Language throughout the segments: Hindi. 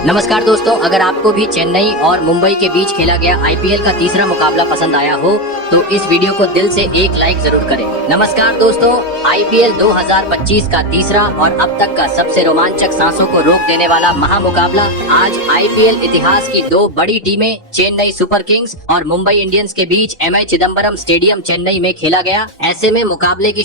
नमस्कार दोस्तों, अगर आपको भी चेन्नई और मुंबई के बीच खेला गया आईपीएल का तीसरा मुकाबला पसंद आया हो तो इस वीडियो को दिल से एक लाइक जरूर करें। नमस्कार दोस्तों, आईपीएल 2025 का तीसरा और अब तक का सबसे रोमांचक, सांसों को रोक देने वाला महामुकाबला आज आईपीएल इतिहास की दो बड़ी टीमें चेन्नई सुपर किंग्स और मुंबई इंडियंस के बीच एमए चिदम्बरम स्टेडियम चेन्नई में खेला गया। ऐसे में मुकाबले की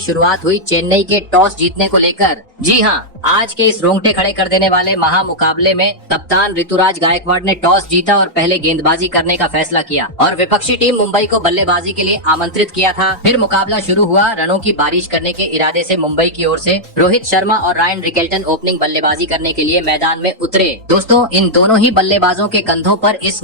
शुरुआत हुई चेन्नई के टॉस जीतने को लेकर। जी हाँ, आज के इस रोंगटे खड़े कर देने वाले महामुकाबले में कप्तान ऋतुराज गायकवाड़ ने टॉस जीता और पहले गेंदबाजी करने का फैसला किया और विपक्षी टीम मुंबई को बल्लेबाजी के लिए आमंत्रित किया था। फिर मुकाबला शुरू हुआ। रनों की बारिश करने के इरादे से मुंबई की ओर से रोहित शर्मा और रायन रिकेल्टन ओपनिंग बल्लेबाजी करने के लिए मैदान में उतरे। दोस्तों, इन दोनों ही बल्लेबाजों के कंधों पर इस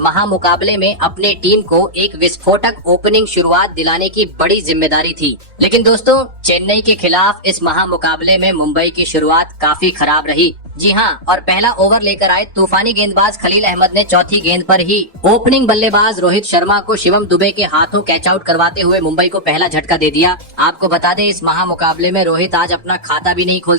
महामुकाबले में अपने टीम को एक विस्फोटक ओपनिंग शुरुआत दिलाने की बड़ी जिम्मेदारी थी। लेकिन दोस्तों, चेन्नई के खिलाफ इस महामुकाबले में मुंबई की शुरुआत काफी खराब रही। जी हाँ, और पहला ओवर लेकर आए तूफानी गेंदबाज खलील अहमद ने चौथी गेंद पर ही ओपनिंग बल्लेबाज रोहित शर्मा को शिवम दुबे के हाथों कैच आउट करवाते हुए मुंबई को पहला झटका दे दिया। आपको बता दें, इस महामुकाबले में रोहित आज अपना खाता भी नहीं खोल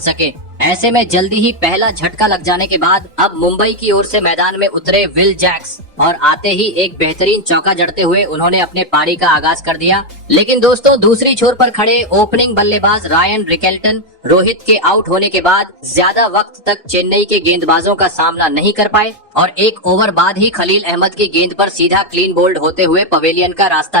सके। ऐसे में जल्दी ही पहला झटका लग जाने के बाद अब मुंबई की ओर से मैदान में उतरे विल जैक्स और आते ही एक बेहतरीन चौका जड़ते हुए उन्होंने अपने पारी का आगाज कर दिया। लेकिन दोस्तों, दूसरी छोर पर खड़े ओपनिंग बल्लेबाज रायन रिकेल्टन रोहित के आउट होने के बाद ज्यादा वक्त तक चेन्नई के गेंदबाजों का सामना नहीं कर पाए और एक ओवर बाद ही खलील अहमद की गेंद पर सीधा क्लीन बोल्ड होते हुए पवेलियन का रास्ता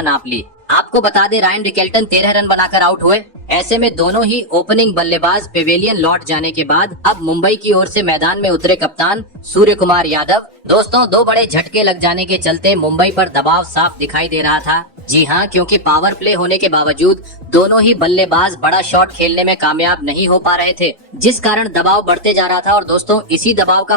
नाप ली। आपको बता दें, रायन रिकेल्टन 13 रन बनाकर आउट हुए। ऐसे में दोनों ही ओपनिंग बल्लेबाज पेवेलियन लौट जाने के बाद अब मुंबई की ओर से मैदान में उतरे कप्तान सूर्य कुमार यादव। दोस्तों, दो बड़े झटके लग जाने के चलते मुंबई पर दबाव साफ दिखाई दे रहा था। जी हाँ, क्योंकि पावर प्ले होने के बावजूद दोनों ही बल्लेबाज बड़ा शॉट खेलने में कामयाब नहीं हो पा रहे थे, जिस कारण दबाव बढ़ते जा रहा था। और दोस्तों, इसी दबाव का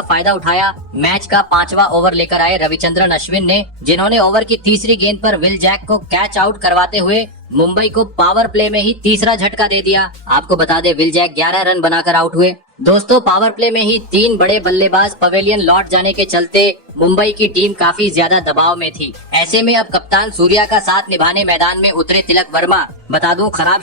फायदा उठाया मैच का 5वां ओवर लेकर आए रविचंद्रन अश्विन ने, जिन्होंने ओवर की तीसरी गेंद पर विल जैक को कैच आउट करवाते हुए मुंबई को पावर प्ले में ही तीसरा झटका दे दिया। आपको बता दें, विल जैक 11 रन बनाकर आउट हुए। दोस्तों, पावर प्ले में ही 3 बड़े बल्लेबाज पवेलियन लौट जाने के चलते मुंबई की टीम काफी ज्यादा दबाव में थी। ऐसे में अब कप्तान सूर्या का साथ निभाने मैदान में उतरे तिलक वर्मा। बता दूं, खराब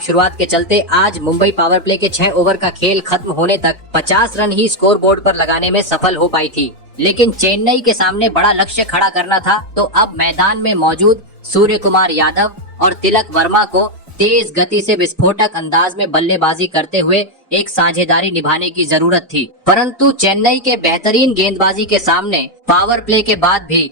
शुरुआत के चलते आज मुंबई पावर प्ले के 6 ओवर का खेल खत्म होने तक 50 रन ही स्कोर बोर्ड पर लगाने में सफल हो पाई थी। लेकिन चेन्नई के सामने बड़ा लक्ष्य खड़ा करना था, तो अब मैदान में मौजूद सूर्य कुमार यादव और तिलक वर्मा को तेज गति से विस्फोटक अंदाज में बल्लेबाजी करते हुए एक साझेदारी निभाने की जरूरत थी। परंतु चेन्नई के बेहतरीन गेंदबाजी के सामने पावर प्ले के बाद भी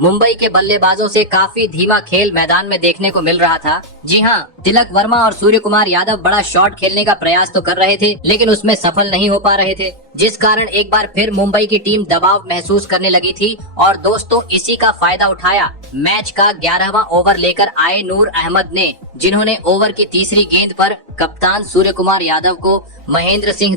मुंबई के बल्लेबाजों से काफी धीमा खेल मैदान में देखने को मिल रहा था। जी हाँ, तिलक वर्मा और सूर्य कुमार यादव बड़ा शॉट खेलने का प्रयास तो कर रहे थे, लेकिन उसमें सफल नहीं हो पा रहे थे, जिस कारण एक बार फिर मुंबई की टीम दबाव महसूस करने लगी थी। और दोस्तों, इसी का फायदा उठाया मैच का 11वां ओवर लेकर आए नूर अहमद ने, जिन्होंने ओवर की तीसरी गेंद पर कप्तान सूर्य कुमार यादव को महेंद्र सिंह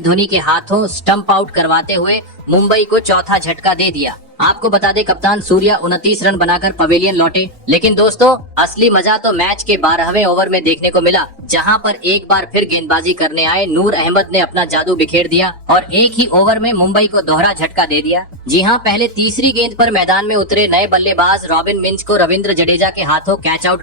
धोनी के हाथों स्टंप आउट करवाते हुए मुंबई को चौथा झटका दे दिया। आपको बता दें, कप्तान सूर्या 29 रन बनाकर पवेलियन लौटे। लेकिन दोस्तों, असली मजा तो मैच के 12वें ओवर में देखने को मिला, जहां पर एक बार फिर गेंदबाजी करने आए नूर अहमद ने अपना जादू बिखेर दिया और एक ही ओवर में मुंबई को दोहरा झटका दे दिया। जी हाँ, पहले तीसरी गेंद पर मैदान में उतरे नए बल्लेबाज रॉबिन मिंज को रविंद्र जडेजा के हाथों कैच आउट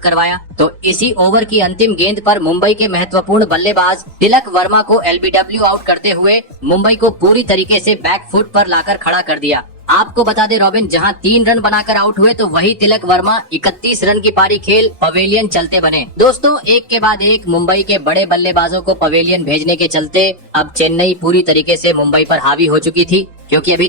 करवाया, तो इसी ओवर की अंतिम गेंद पर मुंबई के महत्वपूर्ण बल्लेबाज तिलक वर्मा को एलबीडब्ल्यू आउट करते हुए मुंबई को पूरी तरीके से बैक फुट पर लाकर खड़ा कर दिया। आपको बता दें, रॉबिन जहां 3 रन बनाकर आउट हुए, तो वही तिलक वर्मा 31 रन की पारी खेल पवेलियन चलते बने। दोस्तों, एक के बाद एक मुंबई के बड़े बल्लेबाजों को पवेलियन भेजने के चलते अब चेन्नई पूरी तरीके से मुंबई पर हावी हो चुकी थी, क्योंकि अभी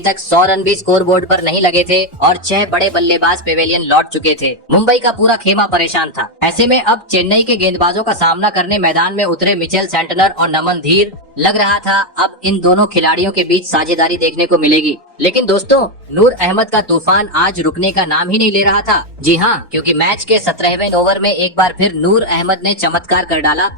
तक 100 रन भी स्कोर बोर्ड पर नहीं लगे थे और 6 बड़े बल्लेबाज पेवेलियन लौट चुके थे। मुंबई का पूरा खेमा परेशान था। ऐसे में अब चेन्नई के गेंदबाजों का सामना करने मैदान में उतरे मिचेल सेंटनर और नमन धीर। लग रहा था अब इन दोनों खिलाड़ियों के बीच साझेदारी देखने को मिलेगी। लेकिन दोस्तों, नूर अहमद का तूफान आज रुकने का नाम ही नहीं ले रहा था। जी हाँ, क्योंकि मैच के 17वें ओवर में एक बार फिर नूर अहमद ने चमत्कार कर डाला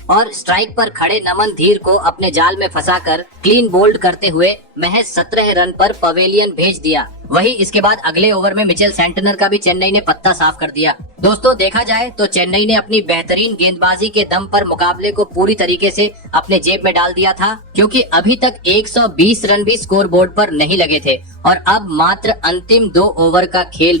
और स्ट्राइक पर खड़े नमन धीर को अपने जाल में फंसाकर क्लीन बोल्ड करते हुए महज 17 रन पर पवेलियन भेज दिया। वही इसके बाद अगले ओवर में मिचेल सेंटनर का भी चेन्नई ने पत्ता साफ कर दिया। दोस्तों, देखा जाए तो चेन्नई ने अपनी बेहतरीन गेंदबाजी के दम पर मुकाबले को पूरी तरीके से अपने जेब में डाल दिया था, क्योंकि अभी तक 120 रन भी स्कोर बोर्ड पर नहीं लगे थे और अब मात्र अंतिम 2 ओवर का खेल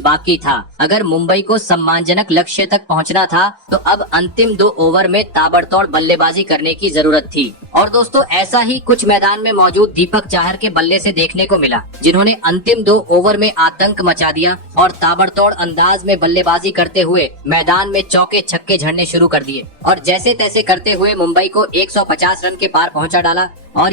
बाकी था। अगर मुंबई को सम्मानजनक लक्ष्य तक पहुंचना था तो अब अंतिम 2 ओवर में ताबड़तोड़ बल्लेबाजी करने की जरूरत थी। और दोस्तों ऐसा ही कुछ मैदान में मौजूद दीपक चाहर के बल्ले से देखने को मिला, जिन्होंने अंतिम 2 ओवर में आतंक मचा दिया और ताबड़तोड़ अंदाज में बल्लेबाजी करते हुए मैदान में चौके छक्के झड़ने शुरू कर दिए और जैसे तैसे करते हुए मुंबई को 150 रन के पार पहुंचा डाला और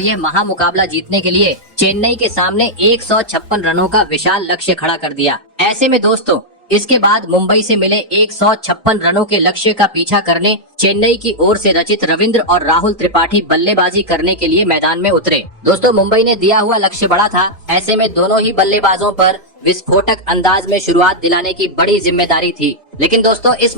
यह महामुकाबला जीतने के लिए चेन्नई के सामने 156 रनों का विशाल लक्ष्य खड़ा कर दिया। ऐसे में दोस्तों इसके बाद मुंबई से मिले 156 रनों के लक्ष्य का पीछा करने चेन्नई की ओर से रचित रविंद्र और राहुल त्रिपाठी बल्लेबाजी करने के लिए मैदान में उतरे। दोस्तों मुंबई ने दिया हुआ लक्ष्य बड़ा था, ऐसे में दोनों ही बल्लेबाजों पर विस्फोटक अंदाज में शुरुआत दिलाने की बड़ी जिम्मेदारी थी। लेकिन दोस्तों इस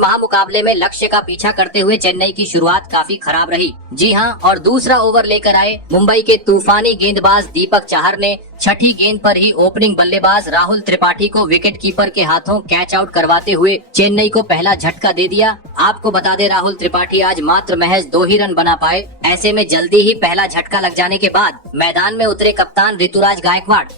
महामुकाबले में लक्ष्य का पीछा करते हुए चेन्नई की शुरुआत काफी खराब रही। जी हां, और दूसरा ओवर लेकर आए मुंबई के तूफानी गेंदबाज दीपक चाहर ने छठी गेंद पर ही ओपनिंग बल्लेबाज राहुल त्रिपाठी को विकेट कीपर के हाथों कैच आउट करवाते हुए चेन्नई को पहला झटका दे दिया। आपको बता दें राहुल त्रिपाठी आज मात्र महज 2 ही रन बना पाए। ऐसे में जल्दी ही पहला झटका लग जाने के बाद मैदान में उतरे कप्तान ऋतुराज गायकवाड़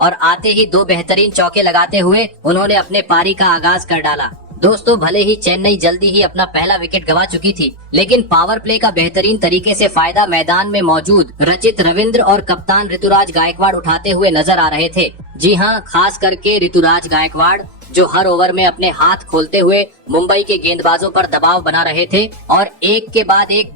और आते ही 2 बेहतरीन चौके लगाते हुए उन्होंने अपने पारी का आगाज कर डाला। दोस्तों भले ही चेन्नई जल्दी ही अपना पहला विकेट गंवा चुकी थी, लेकिन पावर प्ले का बेहतरीन तरीके से फायदा मैदान में मौजूद रचित रविंद्र और कप्तान ऋतुराज गायकवाड़ उठाते हुए नजर आ रहे थे। जी हां, खास करके ऋतुराज गायकवाड़ जो हर ओवर में अपने हाथ खोलते हुए मुंबई के गेंदबाजों पर दबाव बना रहे थे और एक के बाद एक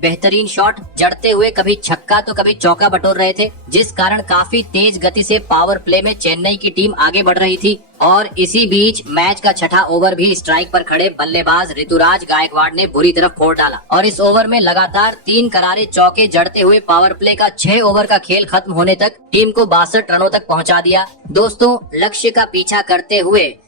बेहतरीन शॉट जड़ते हुए कभी छक्का तो कभी चौका बटोर रहे थे, जिस कारण काफी तेज गति से पावर प्ले में चेन्नई की टीम आगे बढ़ रही थी। और इसी बीच मैच का छठा ओवर भी स्ट्राइक पर खड़े बल्लेबाज ऋतुराज गायकवाड़ ने बुरी तरफ फोड़ डाला और इस ओवर में लगातार 3 करारे चौके जड़ते हुए पावर प्ले का 6 ओवर का खेल खत्म होने तक टीम को 62 रनों तक पहुंचा दिया। दोस्तों लक्ष्य का पीछा करते हुए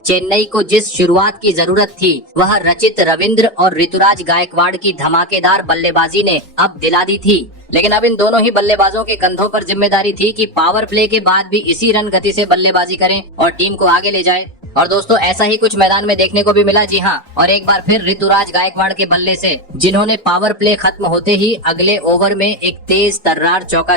चेन्नई को जिस शुरुआत की जरूरत थी वह रचित रविंद्र और ऋतुराज गायकवाड़ की धमाकेदार बल्लेबाजी ने अब दिला दी थी। लेकिन अब इन दोनों ही बल्लेबाजों के कंधों पर जिम्मेदारी थी कि पावर प्ले के बाद भी इसी रन गति से बल्लेबाजी करें और टीम को आगे ले जाए। और दोस्तों ऐसा ही कुछ मैदान में देखने को भी मिला। जी हां, और एक बार फिर ऋतुराज गायकवाड़ के बल्ले से जिन्होंने पावर प्ले खत्म होते ही अगले ओवर में एक तेज तर्रार चौका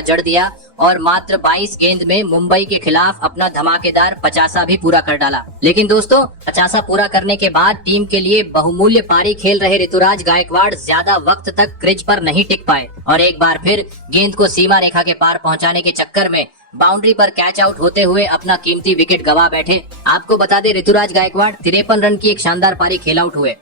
जड़ दिया और मात्र 22 गेंद में मुंबई के खिलाफ अपना धमाकेदार 50 भी पूरा कर डाला। लेकिन दोस्तों 50 पूरा करने के बाद टीम के लिए बहुमूल्य पारी खेल रहे ऋतुराज गायकवाड़ ज्यादा वक्त तक क्रीज पर नहीं टिक पाए और एक बार फिर गेंद को सीमा रेखा के पार पहुंचाने के चक्कर में बाउंड्री पर कैच आउट होते हुए अपना कीमती विकेट गवा बैठे। आपको बता दें ऋतुराज गायकवाड़ 53 रन की एक शानदार पारी खेल आउट हुए।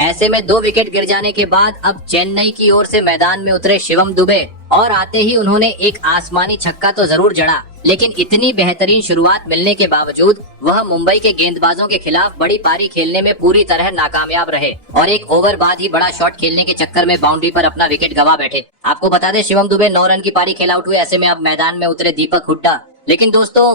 ऐसे में 2 विकेट गिर जाने के बाद अब चेन्नई की ओर से मैदान में उतरे शिवम दुबे और आते ही उन्होंने एक आसमानी छक्का तो जरूर जड़ा, लेकिन इतनी बेहतरीन शुरुआत मिलने के बावजूद वह मुंबई के गेंदबाजों के खिलाफ बड़ी पारी खेलने में पूरी तरह नाकामयाब रहे और एक ओवर बाद ही बड़ा शॉट खेलने के चक्कर में बाउंड्री पर अपना विकेट गवा बैठे। आपको बता दें शिवम दुबे 9 रन की पारी खेल आउट हुए। ऐसे में अब मैदान में उतरे दीपक हुड्डा। लेकिन दोस्तों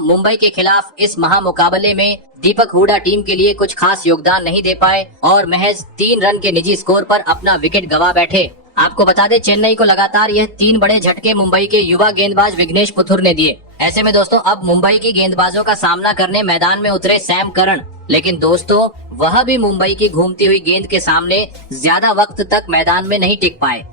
मुंबई के खिलाफ इस महामुकाबले में दीपक हुड्डा टीम के लिए कुछ खास योगदान नहीं दे पाए और महज 3 रन के निजी स्कोर पर अपना विकेट गवा बैठे। आपको बता दें चेन्नई को लगातार यह 3 बड़े झटके मुंबई के युवा गेंदबाज विघ्नेश पुथुर ने दिए। ऐसे में दोस्तों अब मुंबई की गेंदबाजों का सामना करने मैदान में उतरे सैम करन, लेकिन दोस्तों वह भी मुंबई की घूमती हुई गेंद के सामने ज्यादा वक्त तक मैदान में नहीं टिक पाए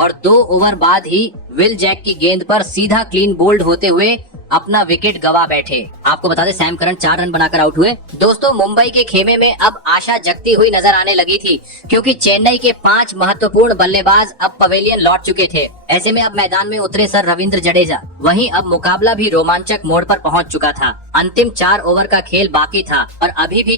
और 2 ओवर बाद ही विल जैक की गेंद पर सीधा क्लीन बोल्ड होते हुए अपना विकेट गवा बैठे। आपको बता दें सैम करन 4 रन बनाकर आउट हुए। दोस्तों मुंबई के खेमे में अब आशा जगती हुई नजर आने लगी थी, क्योंकि चेन्नई के 5 महत्वपूर्ण बल्लेबाज अब पवेलियन लौट चुके थे। ऐसे में अब मैदान में उतरे सर रविंद्र जडेजा। वहीं अब मुकाबला भी रोमांचक मोड़ पर पहुंच चुका था। अंतिम 4 ओवर का खेल बाकी था और अभी भी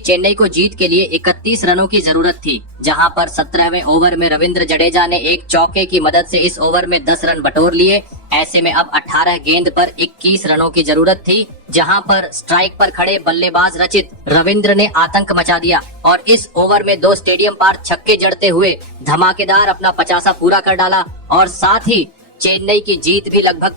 चेन्नई को जीत के लिए 31 रनों की जरूरत थी, जहां पर 17वें ओवर में रविंद्र जडेजा ने एक चौके की मदद से इस ओवर में 10 रन बटोर लिए। ऐसे में अब 18 गेंद पर 21 रनों की जरूरत थी, जहां पर स्ट्राइक पर खड़े बल्लेबाज रचित रविंद्र ने आतंक मचा दिया और इस ओवर में 2 स्टेडियम पार छक्के जड़ते हुए धमाकेदार अपना 50 पूरा कर डाला और साथ ही चेन्नई की जीत भी लगभग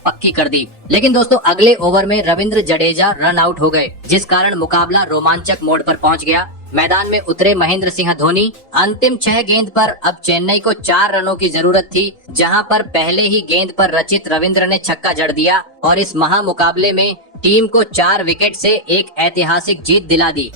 पक्की कर दी। लेकिन दोस्तों अगले ओवर में रविंद्र जडेजा रन आउट हो गए, जिस कारण मुकाबला रोमांचक मोड़ पर पहुंच गया। मैदान में उतरे महेंद्र सिंह धोनी। अंतिम 6 गेंद पर अब चेन्नई को 4 रनों की जरूरत थी, जहां पर पहले ही गेंद पर रचित रविंद्र ने छक्का जड़ दिया और इस महामुकाबले में टीम को 4 विकेट से एक ऐतिहासिक जीत दिला दी।